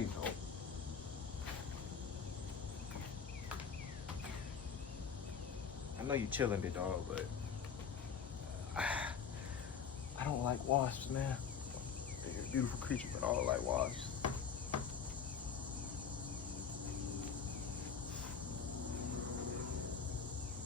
Please don't. I know you chilling, big dog, but I don't like wasps, man. They're a beautiful creature, but I don't like wasps.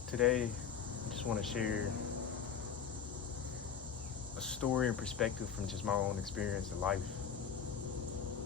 Today, I just want to share a story and perspective from just my own experience in life.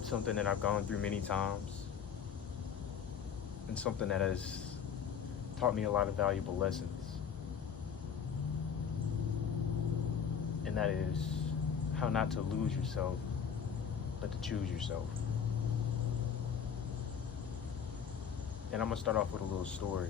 Something that I've gone through many times, and something that has taught me a lot of valuable lessons. And that is how not to lose yourself, but to choose yourself. And I'm gonna start off with a little story.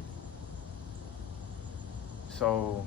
So,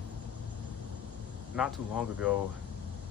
not too long ago,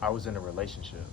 I was in a relationship.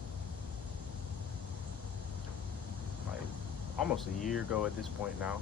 Like, almost a year ago at this point now.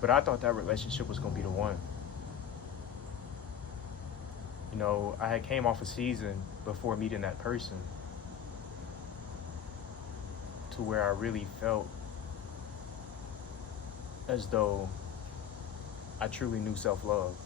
But I thought that relationship was gonna be the one. You know, I had came off a season before meeting that person to where I really felt as though I truly knew self-love,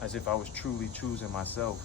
as if I was truly choosing myself.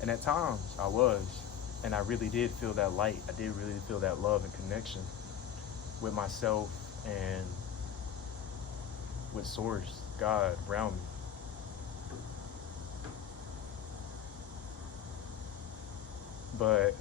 And at times I was, and I really did feel that light. I did really feel that love and connection with myself and with Source, God around me. But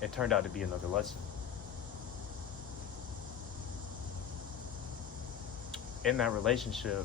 it turned out to be another lesson. In that relationship,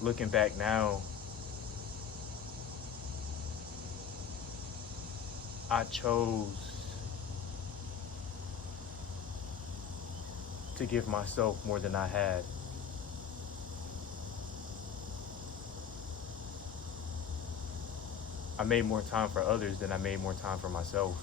looking back now, I chose to give myself more than I had. I made more time for others than I made more time for myself.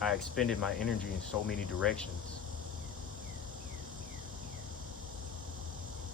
I expended my energy in so many directions.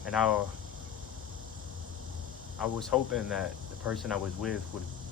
And I was hoping that the person I was with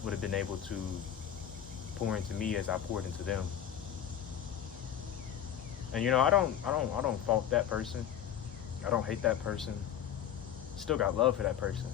would have been able to pour into me as I poured into them. And you know, I don't fault that person. I don't hate that person. Still got love for that person.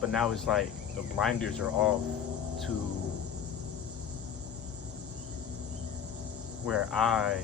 But now it's like the blinders are off to where I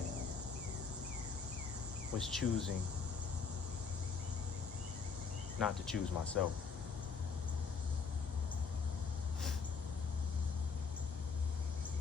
was choosing not to choose myself.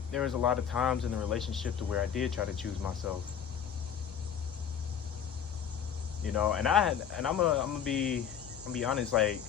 There was a lot of times in the relationship to where I did try to choose myself. You know, and I'm gonna be honest, like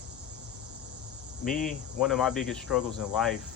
me, one of my biggest struggles in life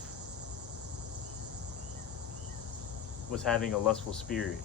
was having a lustful spirit.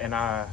And I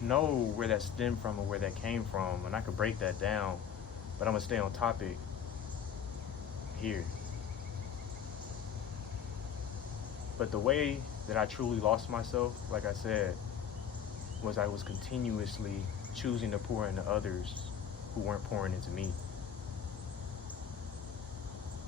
know where that stemmed from or where that came from, and I could break that down, but I'm gonna stay on topic here. But the way that I truly lost myself, like I said, was I was continuously choosing to pour into others who weren't pouring into me.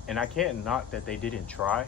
And I can't knock that they didn't try,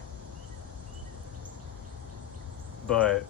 but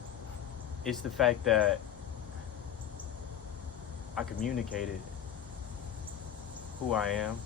it's the fact that I communicated who I am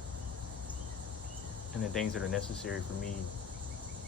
and the things that are necessary for me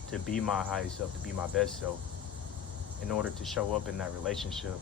to be my highest self, to be my best self, in order to show up in that relationship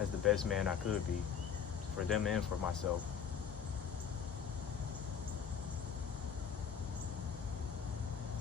as the best man I could be, for them and for myself.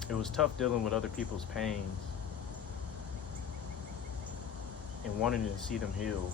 It was tough dealing with other people's pains and wanting to see them heal,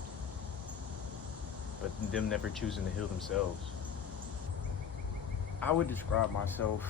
but them never choosing to heal themselves. I would describe myself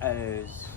as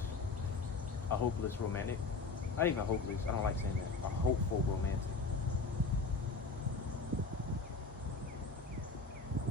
a hopeless romantic. Not even hopeless, I don't like saying that. A hopeful romantic.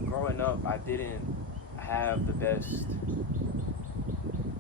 Growing up, I didn't have the best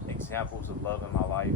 examples of love in my life.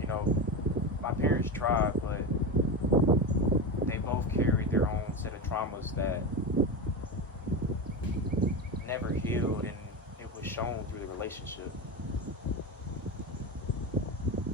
You know, my parents tried, but they both carried their own wounds that never healed, and it was shown through the relationship.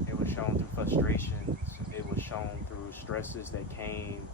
It was shown through frustrations. It was shown through stresses that came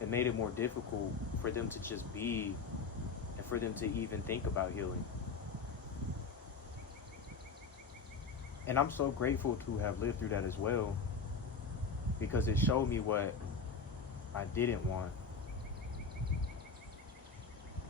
and made it more difficult for them to just be and for them to even think about healing. And I'm so grateful to have lived through that as well, because it showed me what I didn't want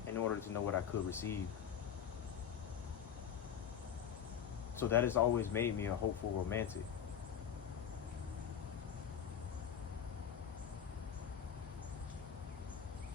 in order to know what I could receive. So that has always made me a hopeful romantic.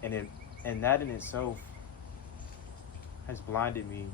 And that in itself has blinded me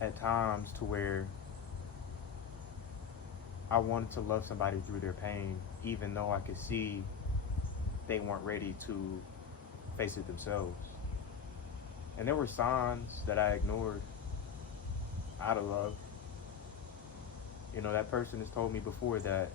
at times to where I wanted to love somebody through their pain, even though I could see they weren't ready to face it themselves. And there were signs that I ignored out of love. You know, that person has told me before that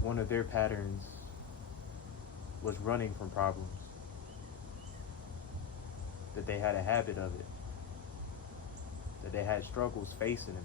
one of their patterns was running from problems, that they had a habit of it, that they had struggles facing it.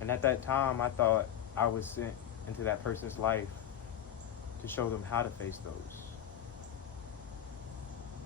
And at that time, I thought I was sent into that person's life to show them how to face those,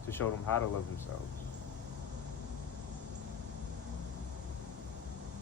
to show them how to love themselves.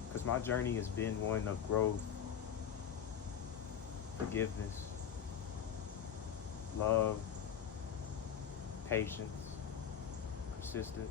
Because my journey has been one of growth, forgiveness, love, patience, persistence.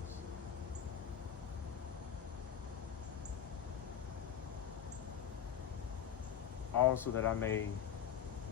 All so that I may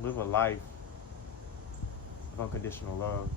live a life of unconditional love,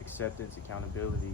acceptance, accountability,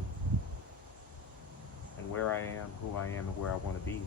and where I am, who I am, and where I want to be.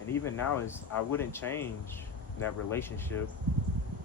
And even now, I wouldn't change that relationship.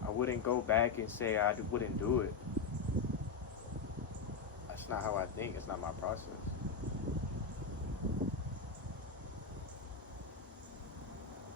I wouldn't go back and say I wouldn't do it. That's not how I think. It's not my process.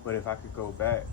But if I could go back,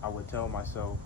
I would tell myself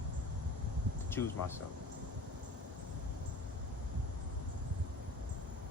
to choose myself.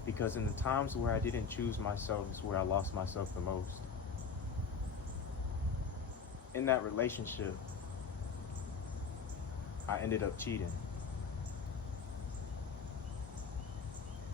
Because in the times where I didn't choose myself is where I lost myself the most. In that relationship, I ended up cheating.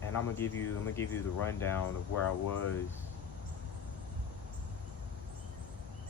And I'm gonna give you the rundown of where I was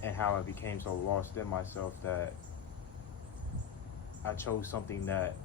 and how I became so lost in myself that I chose something that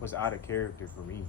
was out of character for me.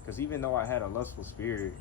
Because even though I had a lustful spirit,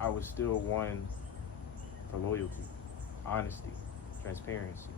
I was still one for loyalty, honesty, transparency.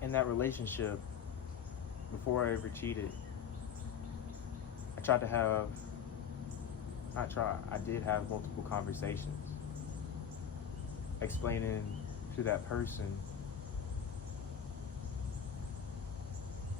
In that relationship, before I ever cheated, I did have multiple conversations explaining to that person,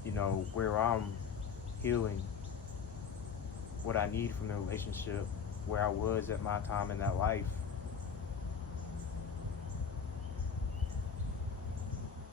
you know, where I'm healing, what I need from the relationship, where I was at my time in that life.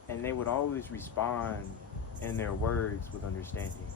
And they would always respond in their words with understanding,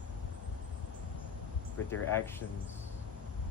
but their actions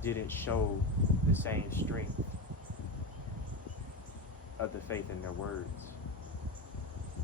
didn't show the same strength of the faith in their words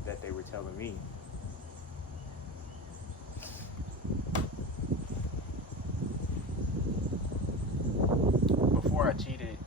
that they were telling me. Before I cheated,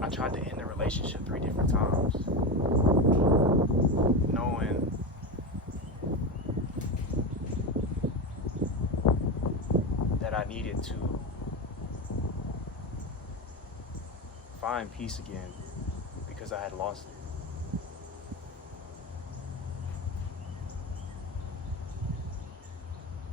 I tried to end the relationship 3 different times, knowing that I needed to find peace again because I had lost it.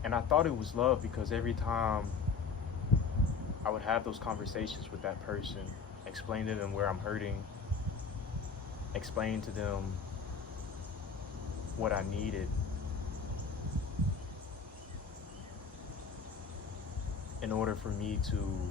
And And I thought it was love because every time I would have those conversations with that person, explain to them where I'm hurting, explain to them what I needed in order for me to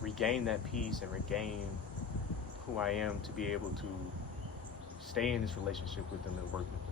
regain that peace and regain who I am to be able to stay in this relationship with them and work with them.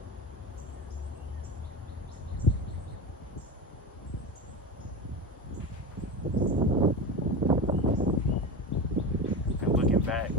And looking back,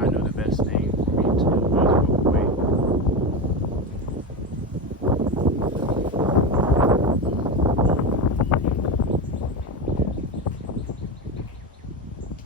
I know the best thing for me to do was walk away.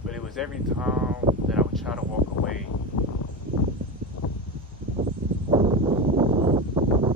But it was every time that I would try to walk away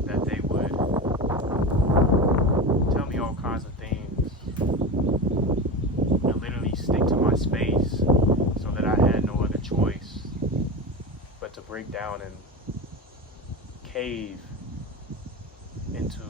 that they would tell me all kinds of things and literally stick to my space so that I had no other choice but to break down and cave into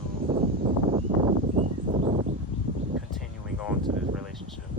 continuing on to this relationship.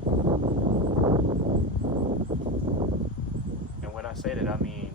And when I say that, I mean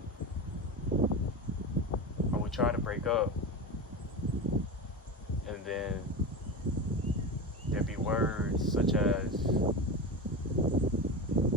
I would try to break up, and then there'd be words such as,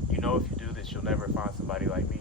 you know, if you do this, you'll never find somebody like me.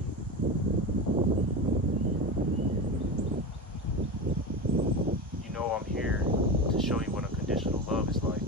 You know, I'm here to show you what unconditional love is like.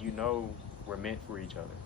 You know, we're meant for each other.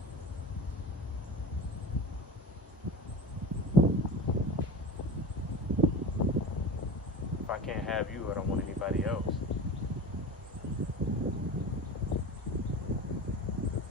If I can't have you, I don't want anybody else.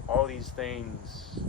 All these things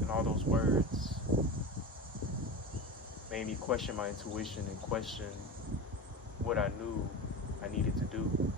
and all those words made me question my intuition and question what I knew I needed to do.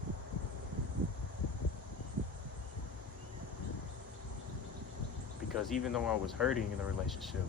Because even though I was hurting in the relationship,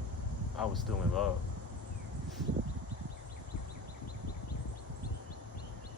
I was still in love.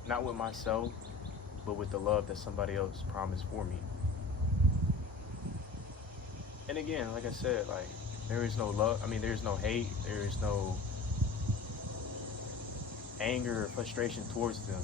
Not with myself, but with the love that somebody else promised for me. And again, like I said, like, there is no love, there's no hate, there is no anger or frustration towards them.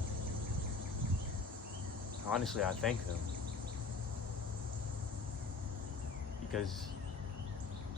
Honestly, I thank them. Because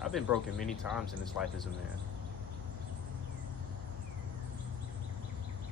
I've been broken many times in this life as a man.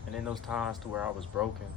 And in those times to where I was broken,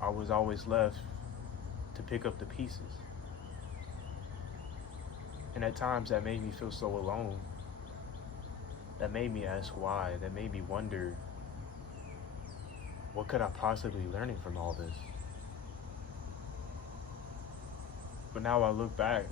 I was always left to pick up the pieces. And at times that made me feel so alone. That made me ask why. That made me wonder, what could I possibly be learning from all this? But now I look back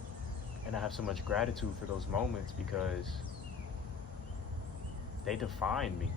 and I have so much gratitude for those moments because they defined me.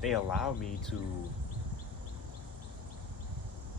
They allowed me to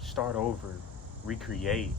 start over, recreate,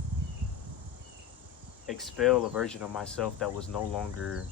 expel a version of myself that was no longer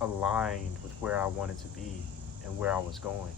aligned with where I wanted to be and where I was going.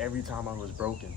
Every time I was broken,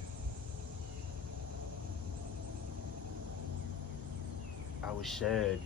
I would shed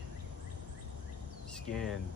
skin,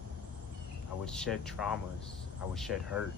I would shed traumas, I would shed hurt,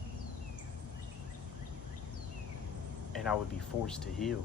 and I would be forced to heal.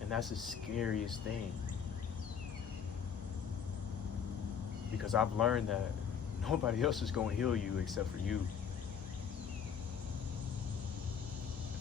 And that's the scariest thing. Because I've learned that nobody else is going to heal you except for you.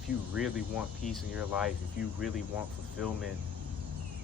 If you really want peace in your life, if you really want fulfillment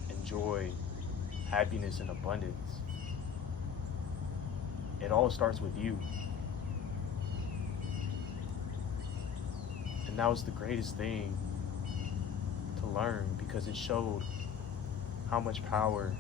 and joy, happiness and abundance, it all starts with you. And that was the greatest thing to learn, because it showed how much power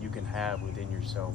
you can have within yourself,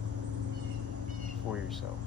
for yourself.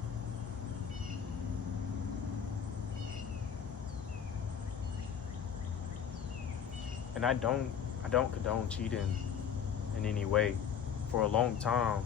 And I don't condone cheating in any way. For a long time,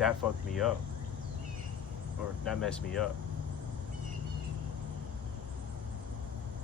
that fucked me up, or that messed me up.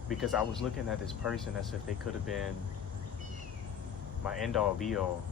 Because I was looking at this person as if they could have been my end all be all.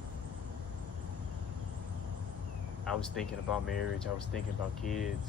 I was thinking about marriage, I was thinking about kids.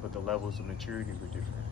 But the levels of maturity were different.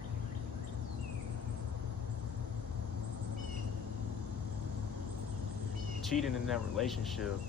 Cheating in that relationship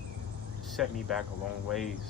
set me back a long ways.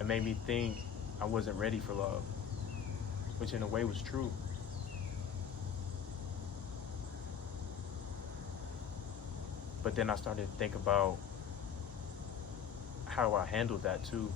It made me think I wasn't ready for love, which in a way was true. But then I started to think about how I handled that too.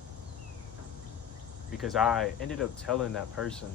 Because I ended up telling that person,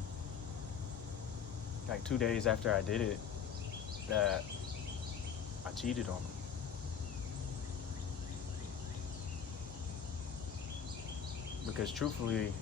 like 2 days after I did it, that I cheated on them. Because truthfully,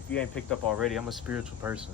if you ain't picked up already, I'm a spiritual person.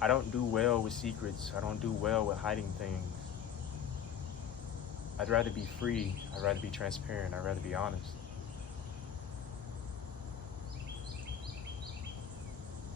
I don't do well with secrets. I don't do well with hiding things. I'd rather be free. I'd rather be transparent. I'd rather be honest.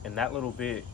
And that little bit,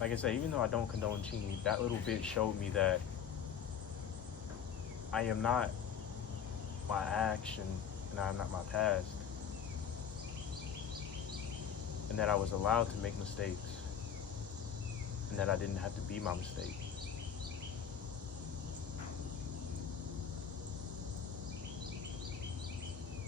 like I said, even though I don't condone cheating, that little bit showed me that I am not my action and I am not my past. And that I was allowed to make mistakes. And that I didn't have to be my mistake.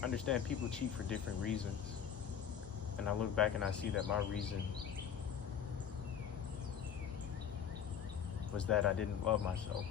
I understand people cheat for different reasons. And I look back and I see that my reason was that I didn't love myself.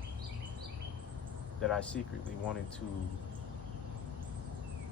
That I secretly wanted to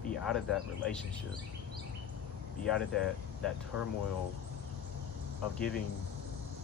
be out of that relationship. Be out of that turmoil of giving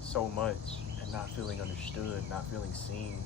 so much and not feeling understood, not feeling seen.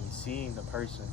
And seeing the person,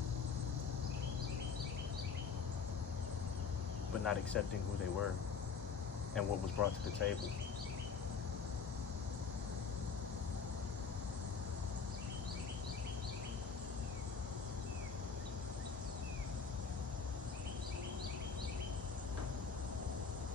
but not accepting who they were and what was brought to the table.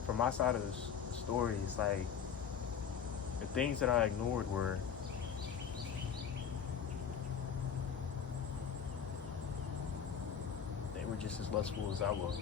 From my side of the story, it's like the things that I ignored were they were just as lustful as I was.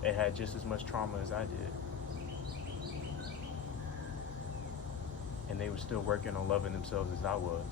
They had just as much trauma as I did. And they were still working on loving themselves as I was.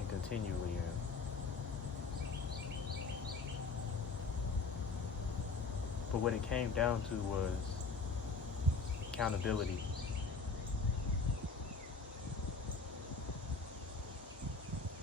And continually am. But what it came down to was accountability.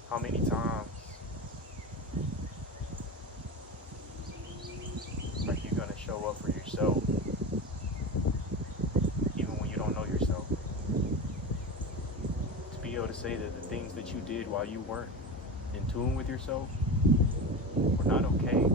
How many times are you gonna show up for yourself even when you don't know yourself? To be able to say that the things that you did while you weren't in tune with yourself were not okay,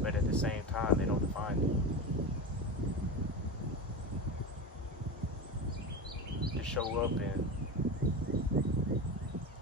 but at the same time they don't define you. To show up and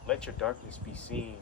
let your darkness be seen